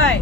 嗨，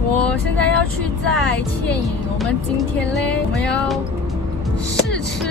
我现在要去在倩影，我们今天嘞，我们要试吃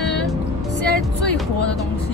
现在最火的东西，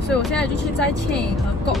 所以我现在就去在倩影和购，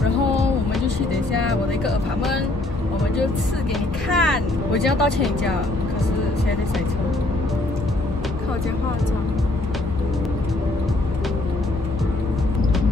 然后我们就去等一下我的一个 apartment， 我们就吃给你看。我已经要到倩影家了，可是现在在塞车，看我今天化的妆。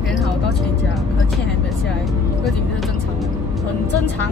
很好，到倩家，可是倩还没有下来，这景是正常的，很正常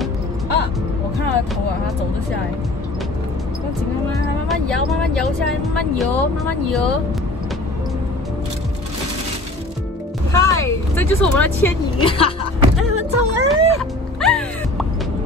啊！我看他的头啊，他走得下来，不紧了吗？他慢慢摇，慢慢摇下来，慢慢游，慢慢游。嗨，这就是我们的倩影啊！哎，很丑哎！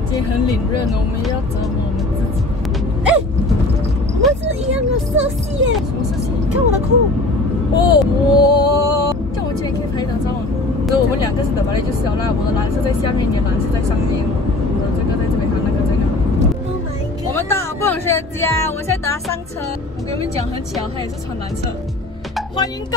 今天很冷热呢，我们要折磨我们自己。哎，我们是一样的色系耶！什么色系？看我的裤。哦，哇！ 这样我今天可以拍一张照吗？所以我们两个是的吧？就是了啦，我的蓝色在下面，你的蓝色在上面，我的这个在这边，还有那个在那。Oh my god！ 我们到了不同学家，我现在等他上车。我跟你们讲，很巧，他也是穿蓝色。欢迎购，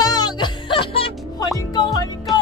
欢迎购，欢迎购，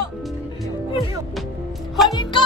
欢迎购！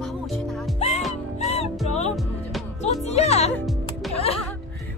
妈，问我去哪？然后坐机啊！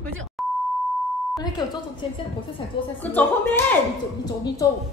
我就。 你给我坐中间先，我就想坐下。你走后面，你走。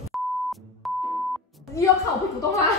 你要看我屁股动啦！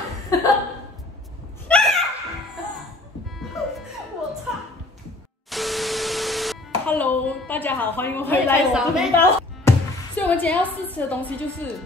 我操 ！Hello， 大家好，欢迎回来我的频道。所以我们今天要试吃的东西就是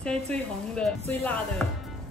现在最红的、最辣的，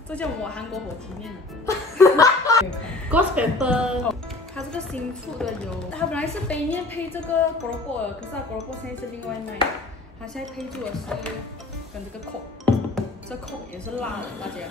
这叫我韩国火鸡面。Ghost pepper。 它这个新出的有，它本来是杯面配这个菠萝卜的，可是它菠萝卜现在是另外卖，它现在配住的是跟这个扣，这扣也是辣的，大家。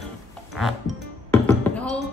然后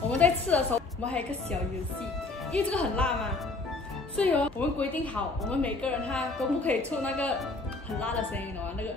我们在吃的时候，我们还有一个小游戏，因为这个很辣嘛，所以我们规定好，我们每个人都不可以出那个很辣的声音哦，那个。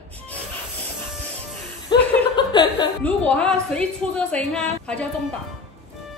如果谁一出这个声音他就要中打。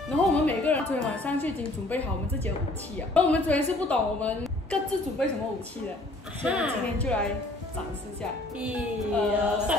然后我们每个人昨天晚上就已经准备好我们自己的武器啊。然后我们昨天是不懂我们各自准备什么武器的，所以我们今天就来展示一下。1、2、3。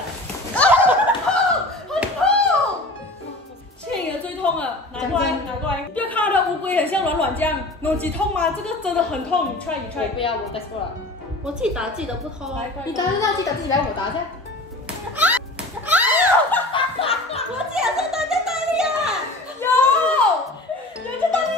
啊！很痛！倩影的最痛了，拿过来，拿过来。不要看它的乌龟很像软软这样，脑脊痛吗？这个真的很痛，你 try。我不要，我再说了。我自己打自己的不痛。你打一下，自己打自己来，我打一下。啊！啊！我自己也是打在哪里啊？ 有个大力，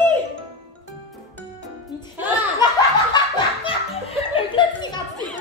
你去！有个自己打自己的，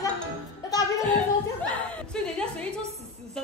在大便的时候这样打，所以等一下谁一出死神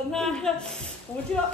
我们就要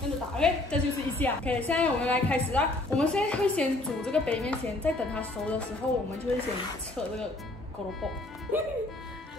这样子打，OK， 这就是一下。OK， 现在我们来开始啦。我们现在会先煮这个杯面先，再等它熟的时候，我们就会先扯这个胡萝卜。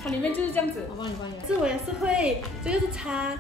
它里面就是这样子。我帮你翻译。这我也是会，这个是叉。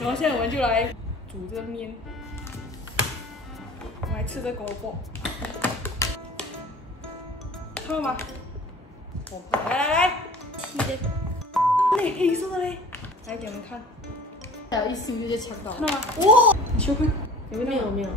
然后现在我们就来煮这个面。 我来吃这个胡萝卜，看到吗？来，吃这个，那黑色的嘞，来给你们看，还有一吸就呛到，看到吗？哇，你学会？有味道没有？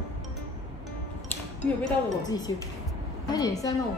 没有味道的，我自己修，它有点像那种，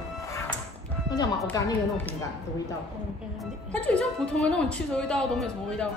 那叫什么？我干那个那种饼干的味道。它就很像普通的那种cheese的味道，都没有什么味道。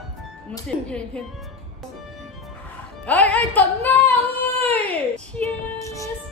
我们是一人一片。哎，等啊！哎 ，Cheers！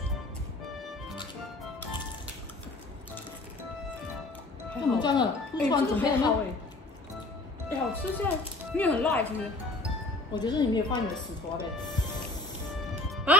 怎么这样的？突然准备的好哎，好吃下，面很辣其实。我觉得你没有放你的屎坨呗。哎，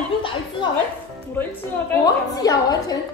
你不是打一次啊？喂，煮了一次啊，我忘记啊，完全。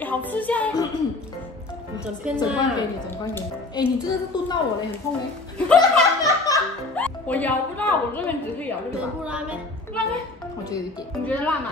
哎，好吃下。你整罐给你，整罐给你。哎，你这个是炖到我嘞，很痛哎。我咬不到，我这边只可以咬这个。不辣咩？辣咩？我觉得有一点。你觉得辣吗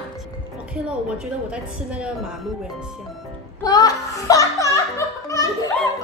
？OK 了，我觉得我在吃那个马路也很像。啊！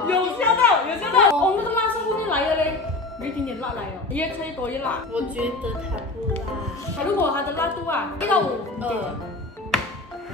有吓到，有吓到。哦，那个辣是后面来的嘞，有一点点辣来哦，越吃越多越辣。我觉得它不辣。如果它的辣度啊1到5，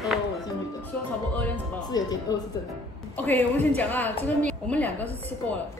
我是女的，说差不多2样子吧。是有点饿，是真的。 OK， 我们先讲啊，这个面我们两个是吃过了，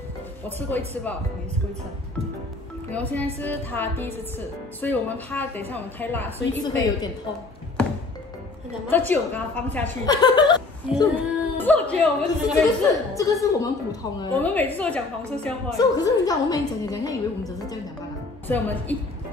我吃过一次吧，你吃过一次。然后现在是他第一次吃，所以我们怕等一下我们太辣，所以一杯有点痛。这酒给它放下去。可是我觉得我们这个是我们普通的，我们每次都讲黄色笑话。是，可是你讲我每讲以为我们只是这样讲罢了。所以我们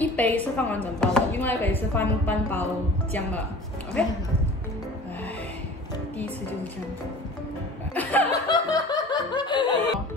一杯是放完整包的，另外一杯是放半包姜的。OK。哎，第一次就是这样。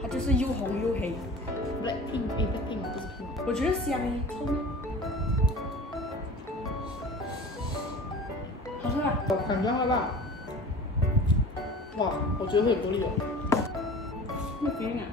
它就是又红又黑。Blackpink，哎 ，Blackpink 不是 Pink。我觉得香诶，臭吗？好吃吗？我感觉会辣。哇，我觉得会有多力哦。没有 feeling 啊？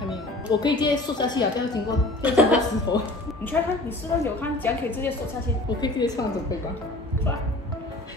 还没有，我可以直接缩下去啊，这样经过石头。你看看，你示范给我看，怎样可以直接缩下去？我可以直接唱整杯吧？是吧？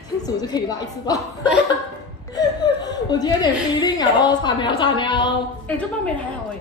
这样子我就可以拉一次吧。我觉得有点 feeling 啊，哦，惨了惨了。哎，这半杯还好哎。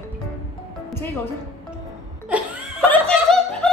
你这一口是？我的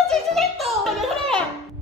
嘴就在抖，对不对？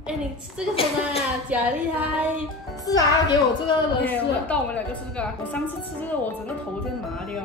哎，你吃这个什么啊？假厉害！是啊，给我这个人哎，吃。到我们两个吃这个啊。我上次吃这个，我整个头在麻掉。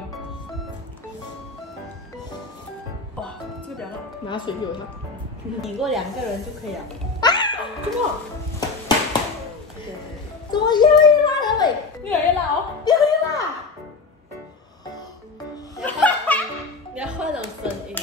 哇，这个比较辣。拿水给我一下。抵过2个人就可以了。啊！怎么？怎么越来越辣了喂？越来越辣哦！越来越辣！你要换种声音。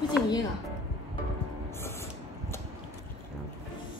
不经验啊！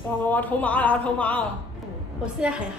哇，头麻了，头麻了。我现在还好。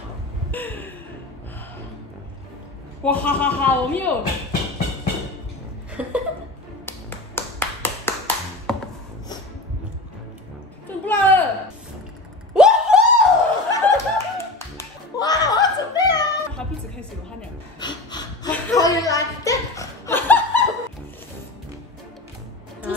哇哈哈哈，我没有。真不辣了。哇！哇，我要准备了。他鼻子开始流汗了。好，原来对。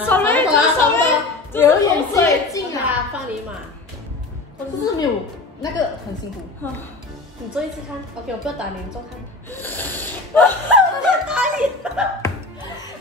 少了，有点接近啊，放你马。我就是没有那个很辛苦。你做一次看 ，OK， 我不要打你，你做看。我要打你！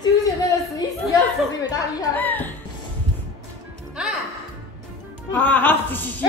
就是前面的11、12、10比我大厉害。好，继续。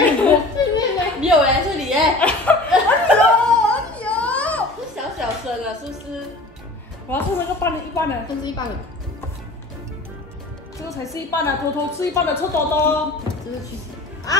没有哎，是你哎。有。是小声啊，是不是？我要吃那个半的，一半的，这是一半的。这个才是一半的，偷偷吃一半的，臭多多。这是去死啊！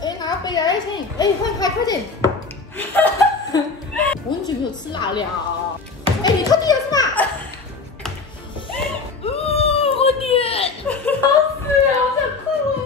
哎，拿杯来先，哎，快点！我很久没有吃辣了。哎，你特地了是吗？我脸，好死了，我想哭了。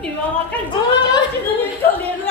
你妈妈看你这么样，觉得你很可怜啦。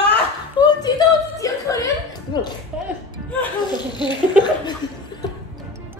我觉得我自己很可怜。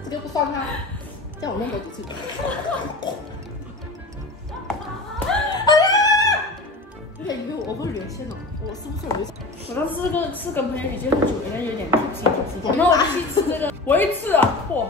这个不算它，这样我弄多几次。有点晕，我不是连线哦，我是不是有流？我当时是跟朋友一起喝酒，原来有点tipsy。然后我去吃这个，我一吃啊，嚯，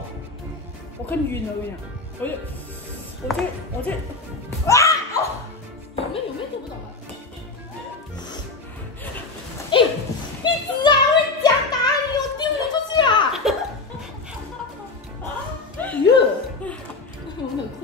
我更晕了，我跟你讲，我就啊！有没有听不懂啊？哎，鼻子啊，我讲哪里？我丢了出去啊！哟，我很酷。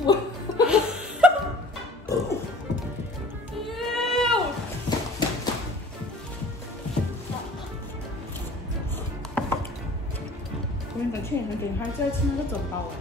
我跟你讲，去年很给他再吃那个整包哎。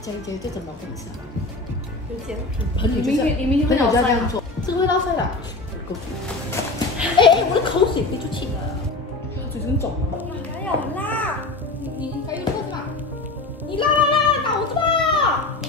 家里这整包给你吃啊？有奖品。朋友就是你明天会朋友就要老塞吗？这样做，这个会落塞的。哎，我的口水飞出去了。嘴唇肿了。哪有辣？你还有这个是吗？你辣，打我这吧！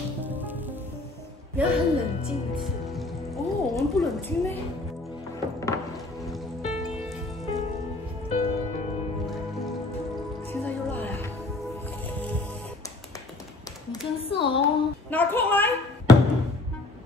你要很冷静的吃。哦，我们不冷静咩？现在又辣呀！你真是哦，拿空来。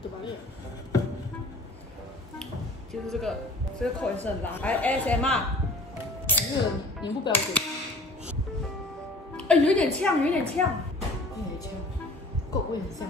对吧？就是这个口也是很辣。来 ASMR。这个脸部标准。哎，有点呛，有点呛。有点呛，够味很像。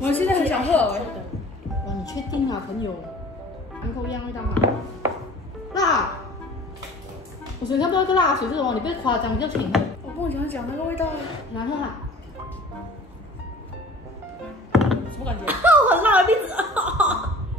我现在很想喝哎。哇，你确定啊，朋友？安扣一样味道吗？辣！我想象不到一个辣水这种，你不要夸张，你就挺。我跟我讲那个味道。然后啊，什么感觉？很辣的鼻子。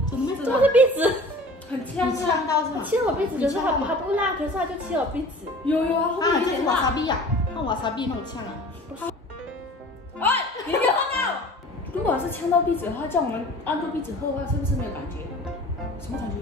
怎么怎么是鼻子？很呛你呛到是吗？切我鼻子，可是它不辣，可是它就切我鼻子。有啊，后面有这是瓦萨点辣。比呀，那瓦萨比那种呛啊。哎，你看到？如果是呛到鼻子的话，叫我们按住鼻子喝的话，是不是没有感觉？什么感觉？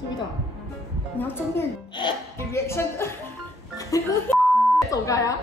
这味道，你要正面 reaction。盖啊？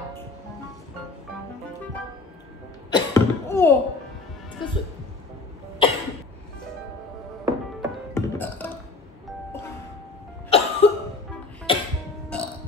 哦，这个水。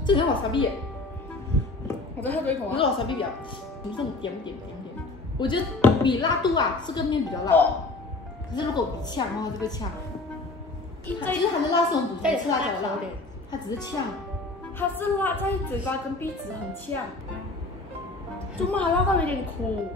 这很瓦萨比耶，我再喝多一口可是啊。瓦萨比比较，怎么这种点。我觉得比辣度啊，这个面比较辣。可是如果比呛的话，这个呛。其实它的辣是很普通吃辣椒的辣，它只是呛。它是辣在嘴巴跟鼻子很呛，就麻辣到有点苦。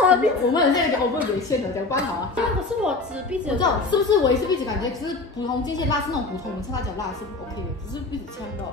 我们很像一个 over 雷线的，怎么办好啊？可是我只鼻子我知道是不是我也是鼻子感觉，可是普通这些辣是那种普通我们吃辣椒辣是 OK 的，只是鼻子呛到。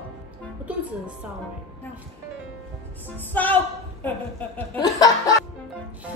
我肚子很烧哎，烧！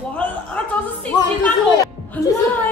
哇，它都是新哇，鲜就是辣，很辣哎。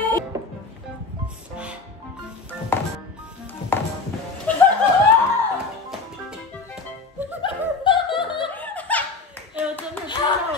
哎呦，真的太辣了！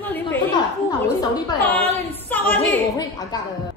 那里每一步我是手力败了，给你烧下去。我会嘎嘎的。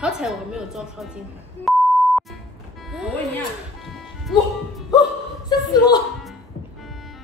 好彩我没有坐靠近它。我问你啊，吓死我！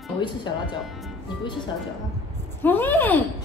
我会吃小辣椒，你不会吃小辣椒啊？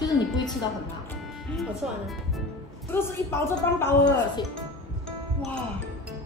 就是你不会吃到很辣。我吃完了。这个是一包这半包的。谢谢。哇，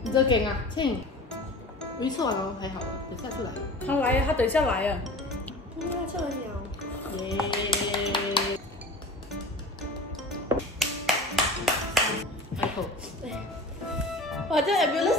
你这给啊，亲，我一吃完了还好，等下就来了。他来呀，他等一下来呀。它吃完了。耶！开口。哇，这也没有人下。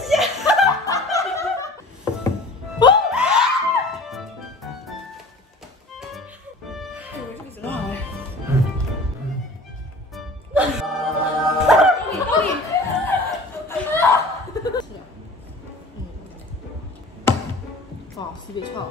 哇，西北串，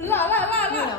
辣！热了。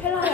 太辣了！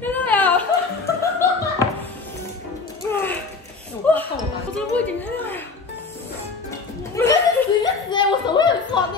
太辣了！我真的不一定太辣呀。死哎，我手会很酸的。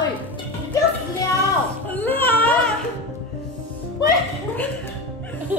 喂，你不要死了！很辣！喂，不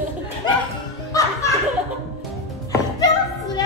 要死了！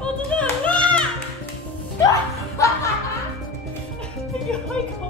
我真的很辣！你给我一口，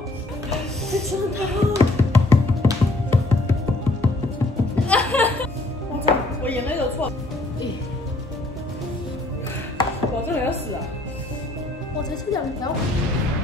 真的太好了。我操，我眼泪都错。我真的要死了！我才吃2条。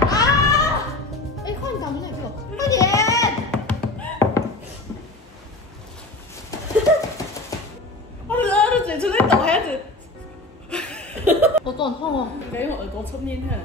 啊！哎，快点打那个，快点！我的嘴唇在抖，还要子。我肚很痛哦。不要用耳朵侧面看。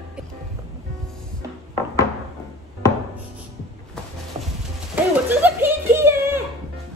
哎，我这是屁屁耶！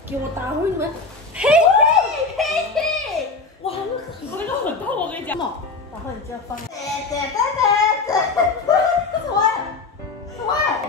给我打回你们！屁！哇，那个很痛，我跟你讲。然后你就要放。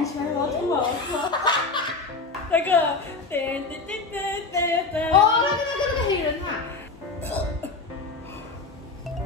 以前我要吐了，那个，哦，那个黑人啊！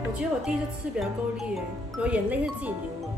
我觉得我第一次吃比较够力耶，我眼泪是自己流了。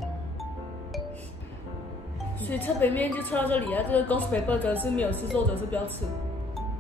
所以侧边面就测到这里啊，这个 ghost pepper 真的是没有吃做者是不要吃。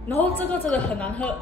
然后这个真的很难喝，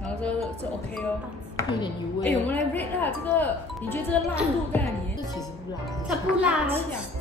然后这 OK 哦。有点油味。哎，我们来 rate 啦，这个你觉得这个辣度在哪里？这其实不辣，它不辣，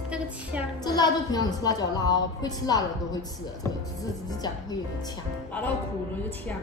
那个枪。这辣度平常你吃辣椒辣哦，会吃辣的人都会吃的，这个只是讲会有点呛。辣到苦的就呛，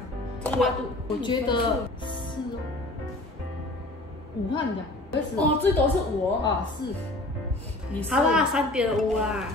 这个辣度我觉得是5汉讲，哦，最多是5啊4，你好啦，3.5啦。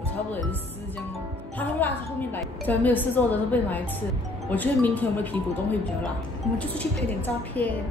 我差不多也是4这样哦。它的辣是后面来，虽然没有试做的是被买来吃。我觉得明天我们皮普东会比较辣，我们就是去拍点照片。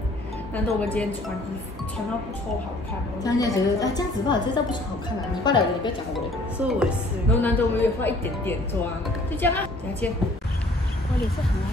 难得我们今天穿衣服穿到不错，好看。这样觉得这样子吧，这照不是好看啊？你罢了，你不要讲我嘞。是我也是。然后难得我们也画一点点妆，就这样啊，等下见。我脸色很蓝。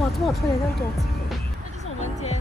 哇，这么穿脸像桌子。那就是我们今天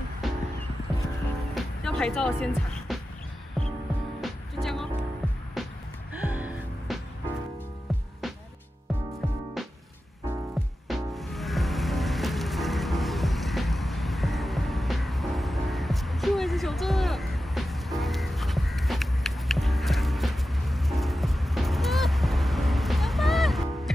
要拍照的现场，就这样哦。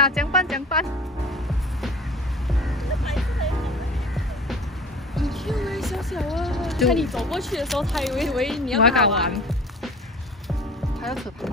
啊，讲办。很 Q 哎，小小啊！看你走过去的时候，他以为你要跟他玩。还要扯旁。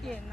点呐。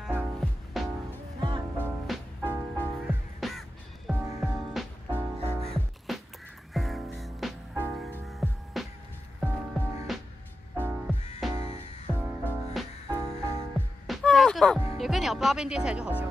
有个鸟不知道边跌下来就好笑。